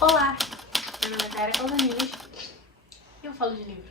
Olá, meu nome é Tayara Caldanias e eu falo de livro.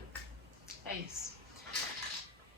É isso.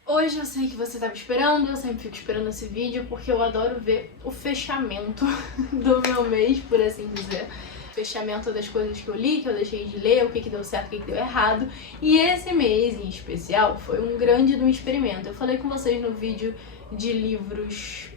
Hoje eu sei que você estava esperando, eu sempre fico esperando esse vídeo porque eu adoro ver o fechamento do meu mês, por assim dizer. Fechamento das coisas que eu li, que eu deixei de ler, o que deu certo, o que deu errado. E esse mês em especial foi um grande experimento. Eu falei com vocês no vídeo de livros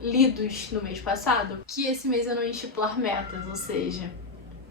lidos no mês passado que esse mês eu não ia estipular metas, ou seja,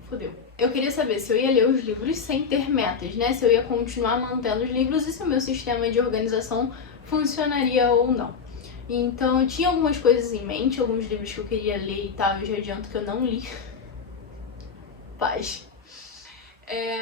fodeu. Eu queria saber se eu ia ler os livros sem ter metas, né? Se eu ia continuar mantendo os livros e se o meu sistema de organização funcionaria ou não. Então eu tinha algumas coisas em mente, alguns livros que eu queria ler e tal, eu já adianto que eu não li. Paz.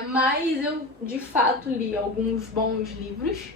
Mas eu de fato li alguns bons livros,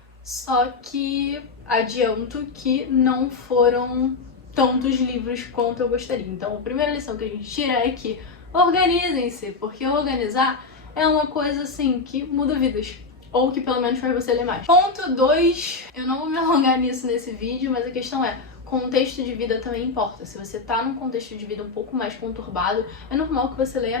só que adianto que não foram tantos livros quanto eu gostaria. Então a primeira lição que a gente tira é que organizem-se, porque organizar é uma coisa assim que muda vidas. Ou que pelo menos faz você ler mais. Ponto 2, eu não vou me alongar nisso nesse vídeo, mas a questão é, contexto de vida também importa. Se você tá num contexto de vida um pouco mais conturbado, é normal que você leia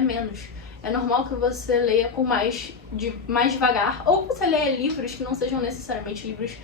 menos. É normal que você leia com mais devagar, ou que você leia livros que não sejam necessariamente livros,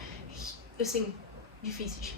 assim, difíceis,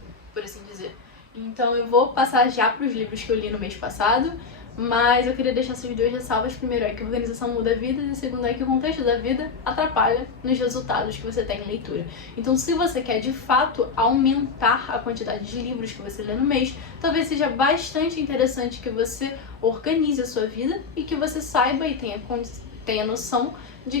por assim dizer. Então eu vou passar já pros livros que eu li no mês passado, mas eu queria deixar essas duas ressalvas. Primeiro é que a organização muda vidas e segundo é que o contexto da vida atrapalha nos resultados que você tem em leitura. Então se você quer de fato aumentar a quantidade de livros que você lê no mês, talvez seja bastante interessante que você organize a sua vida e que você saiba e tenha noção de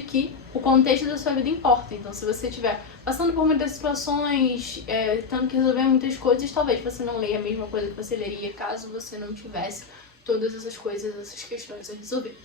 que o contexto da sua vida importa. Então se você estiver passando por muitas situações, tendo que resolver muitas coisas, talvez você não leia a mesma coisa que você leria caso você não tivesse todas essas coisas, essas questões a resolver.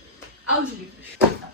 Aos livros. Então,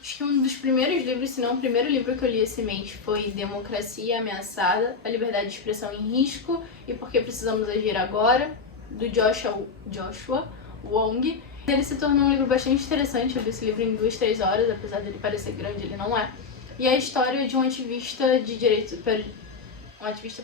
acho que um dos primeiros livros, se não o primeiro livro que eu li esse mês foi Democracia Ameaçada, A Liberdade de Expressão em Risco e Por que Precisamos Agir Agora, do Joshua Wong. Ele se tornou um livro bastante interessante, eu li esse livro em 2-3 horas, apesar dele parecer grande, ele não é. E é a história de um ativista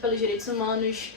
pelos direitos humanos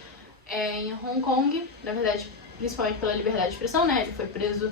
em Hong Kong, na verdade, principalmente pela liberdade de expressão, né? Ele foi preso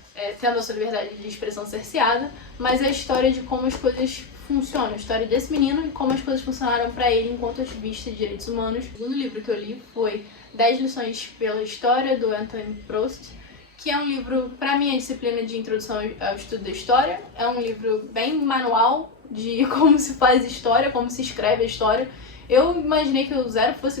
tendo a sua liberdade de expressão cerceada, mas é a história de como as coisas funcionam, a história desse menino e como as coisas funcionaram para ele enquanto ativista de direitos humanos. O segundo livro que eu li foi 10 lições pela história, do Anthony Prost, que é um livro, para minha disciplina de introdução ao estudo da história. É um livro bem manual de como se faz história, como se escreve a história. Eu imaginei que eu zero fosse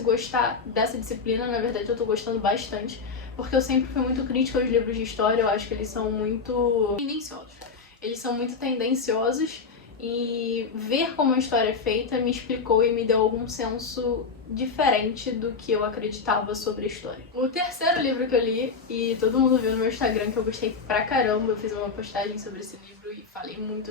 gostar dessa disciplina, na verdade eu tô gostando bastante, porque eu sempre fui muito crítica aos livros de história, eu acho que eles são muito tendenciosos. Eles são muito tendenciosos e ver como a história é feita me explicou e me deu algum senso diferente do que eu acreditava sobre a história. O terceiro livro que eu li, e todo mundo viu no meu Instagram que eu gostei pra caramba, eu fiz uma postagem sobre esse livro e falei muito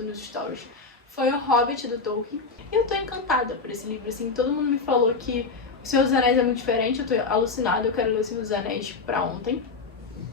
nos stories, foi O Hobbit, do Tolkien. E eu tô encantada por esse livro, assim, todo mundo me falou que O Senhor dos Anéis é muito diferente, eu tô alucinada, eu quero ler O Senhor dos Anéis pra ontem.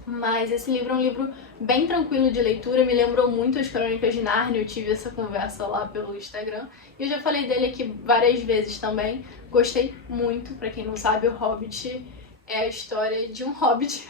Mas esse livro é um livro bem tranquilo de leitura, me lembrou muito as Crônicas de Nárnia, eu tive essa conversa lá pelo Instagram. E eu já falei dele aqui várias vezes também, gostei muito. Pra quem não sabe, O Hobbit é a história de um hobbit,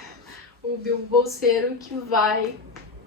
o Bilbo Bolseiro, que vai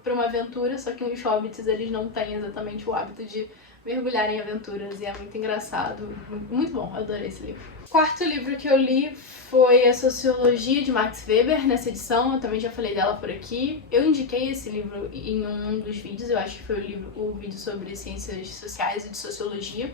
pra uma aventura, só que os hobbits eles não têm exatamente o hábito de mergulhar em aventuras e é muito engraçado, muito bom, eu adorei esse livro. O quarto livro que eu li foi A Sociologia, de Max Weber, nessa edição, eu também já falei dela por aqui. Eu indiquei esse livro em um dos vídeos, eu acho que foi o vídeo sobre ciências sociais e de sociologia.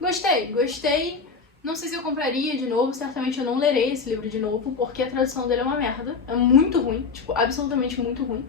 Gostei. Não sei se eu compraria de novo, certamente eu não lerei esse livro de novo, porque a tradução dele é uma merda, é muito ruim, tipo, absolutamente muito ruim.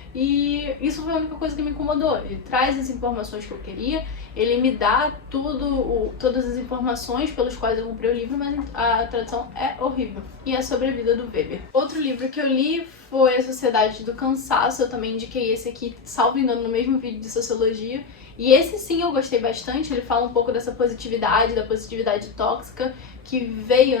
E isso foi a única coisa que me incomodou. Ele traz as informações que eu queria, ele me dá todas as informações pelas quais eu comprei o livro, mas a tradução é horrível. E é sobre a vida do Weber. Outro livro que eu li foi A Sociedade do Cansaço, eu também indiquei esse aqui, salvo engano, no mesmo vídeo de sociologia. E esse sim eu gostei bastante, ele fala um pouco dessa positividade, da positividade tóxica que veio,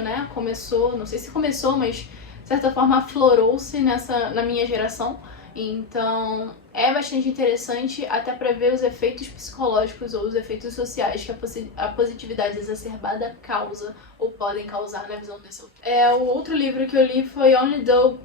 né, começou, não sei se começou, mas de certa forma aflorou-se na minha geração. Então é bastante interessante até para ver os efeitos psicológicos ou os efeitos sociais que a positividade exacerbada causa ou podem causar na visão desse autor. O outro livro que eu li foi Only Dull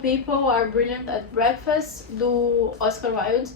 People Are Brilliant at Breakfast, do Oscar Wilde.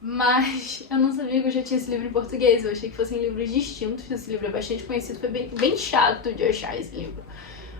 Mas eu não sabia que eu já tinha esse livro em português, eu achei que fossem livros distintos. Esse livro é bastante conhecido, foi bem chato de achar esse livro.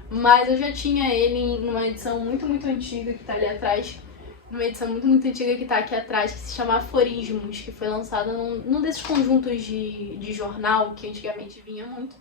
Mas eu já tinha ele numa edição muito antiga que tá ali atrás. Numa edição muito antiga que tá aqui atrás, que se chama Aforismos, que foi lançada num desses conjuntos de jornal que antigamente vinha muito.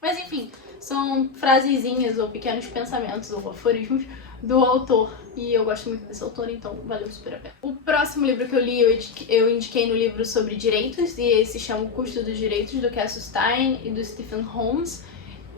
Mas enfim, são frasezinhas ou pequenos pensamentos ou aforismos do autor. E eu gosto muito desse autor, então valeu super a pena. O próximo livro que eu li, eu indiquei no livro sobre direitos, e esse se chama O Custo dos Direitos, do Cassius Stein e do Stephen Holmes.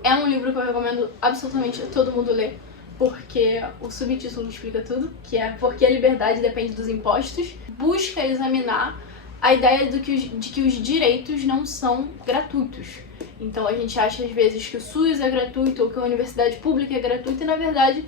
É um livro que eu recomendo absolutamente a todo mundo ler, porque o subtítulo explica tudo, que é Porque a Liberdade Depende dos Impostos. Busca examinar a ideia de que os direitos não são gratuitos. Então a gente acha às vezes que o SUS é gratuito ou que a universidade pública é gratuita e na verdade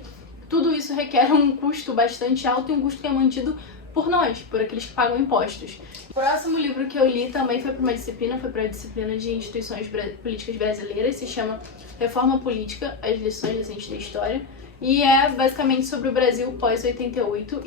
tudo isso requer um custo bastante alto e um custo que é mantido por nós, por aqueles que pagam impostos. O próximo livro que eu li também foi para a disciplina de instituições políticas brasileiras, se chama Reforma Política, as lições recentes da história, e é basicamente sobre o Brasil pós-88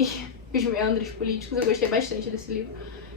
e os meandros políticos. Eu gostei bastante desse livro.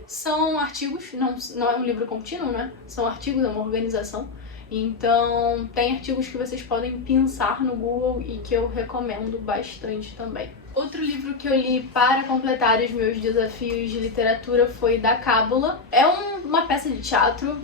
São artigos, não é um livro contínuo, né? São artigos, é uma organização. Então, tem artigos que vocês podem pensar no Google e que eu recomendo bastante também. Outro livro que eu li para completar os meus desafios de literatura foi Da Cábula. É uma peça de teatro.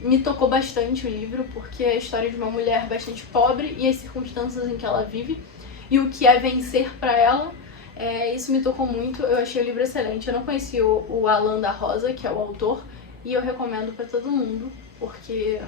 Me tocou bastante o livro, porque é a história de uma mulher bastante pobre e as circunstâncias em que ela vive e o que é vencer para ela. Isso me tocou muito, eu achei o livro excelente. Eu não conheci o Alan da Rosa, que é o autor, e eu recomendo pra todo mundo, porque,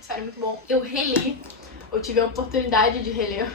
sério, muito bom. Eu tive a oportunidade de reler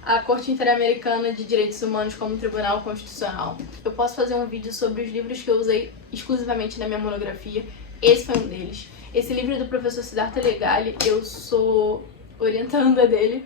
a Corte Interamericana de Direitos Humanos como Tribunal Constitucional. Eu posso fazer um vídeo sobre os livros que eu usei exclusivamente na minha monografia, esse foi um deles. Esse livro é do professor Siddhartha Legale, eu sou orientanda dele.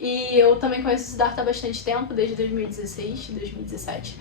E eu também conheço o Siddhartha há bastante tempo, desde 2016, 2017.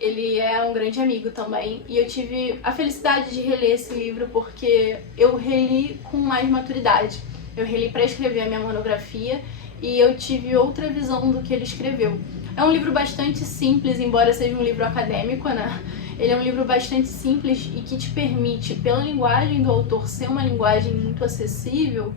Ele é um grande amigo também, e eu tive a felicidade de reler esse livro porque eu reli com mais maturidade. Eu reli para escrever a minha monografia e eu tive outra visão do que ele escreveu. É um livro bastante simples, embora seja um livro acadêmico, né? Ele é um livro bastante simples e que te permite, pela linguagem do autor ser uma linguagem muito acessível,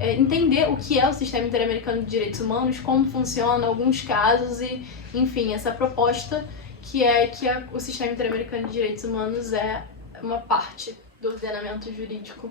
entender o que é o Sistema Interamericano de Direitos Humanos, como funciona alguns casos e, enfim, essa proposta que é que o Sistema Interamericano de Direitos Humanos é uma parte do ordenamento jurídico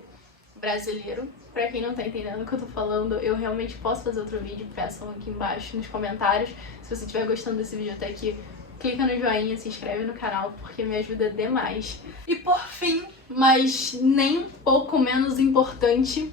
brasileiro. Pra quem não tá entendendo o que eu tô falando, eu realmente posso fazer outro vídeo, peçam aqui embaixo nos comentários. Se você estiver gostando desse vídeo até aqui, clica no joinha, se inscreve no canal, porque me ajuda demais. E por fim, mas nem um pouco menos importante,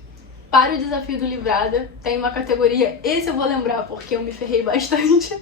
para o desafio do Livrada, tem uma categoria, esse eu vou lembrar porque eu me ferrei bastante,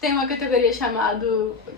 tem uma categoria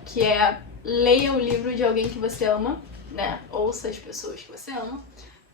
que é Leia o livro de alguém que você ama, né? Ouça as pessoas que você ama.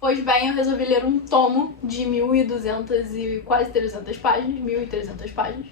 Pois bem, eu resolvi ler um tomo de 1.200 e quase 300 páginas, 1.300 páginas.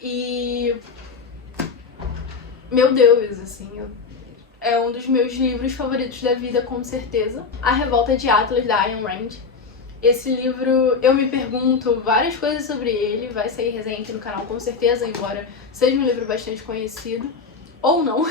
E, meu Deus, assim, é um dos meus livros favoritos da vida, com certeza. A Revolta de Atlas, da Ayn Rand. Esse livro, eu me pergunto várias coisas sobre ele, vai sair resenha aqui no canal com certeza, embora seja um livro bastante conhecido, ou não.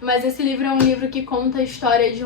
Mas esse livro é um livro que conta a história de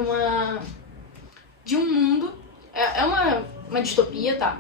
um mundo, é uma distopia, tá?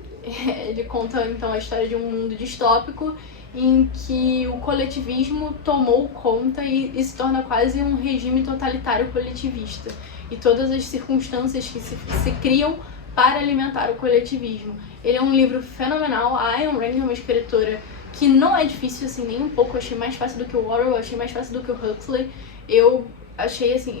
Ele conta então a história de um mundo distópico em que o coletivismo tomou conta e se torna quase um regime totalitário coletivista. E todas as circunstâncias que se criam para alimentar o coletivismo. Ele é um livro fenomenal. A Ayn Rand é uma escritora que não é difícil, assim, nem um pouco. Eu achei mais fácil do que o Orwell, eu achei mais fácil do que o Huxley. Eu achei, assim,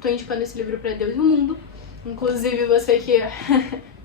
tô indicando esse livro para Deus e o mundo. Inclusive, você que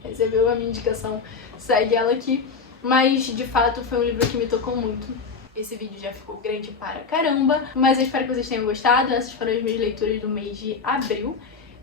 recebeu a minha indicação, segue ela aqui. Mas, de fato, foi um livro que me tocou muito. Esse vídeo já ficou grande para caramba, mas eu espero que vocês tenham gostado. Essas foram as minhas leituras do mês de abril.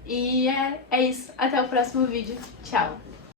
E é isso. Até o próximo vídeo. Tchau!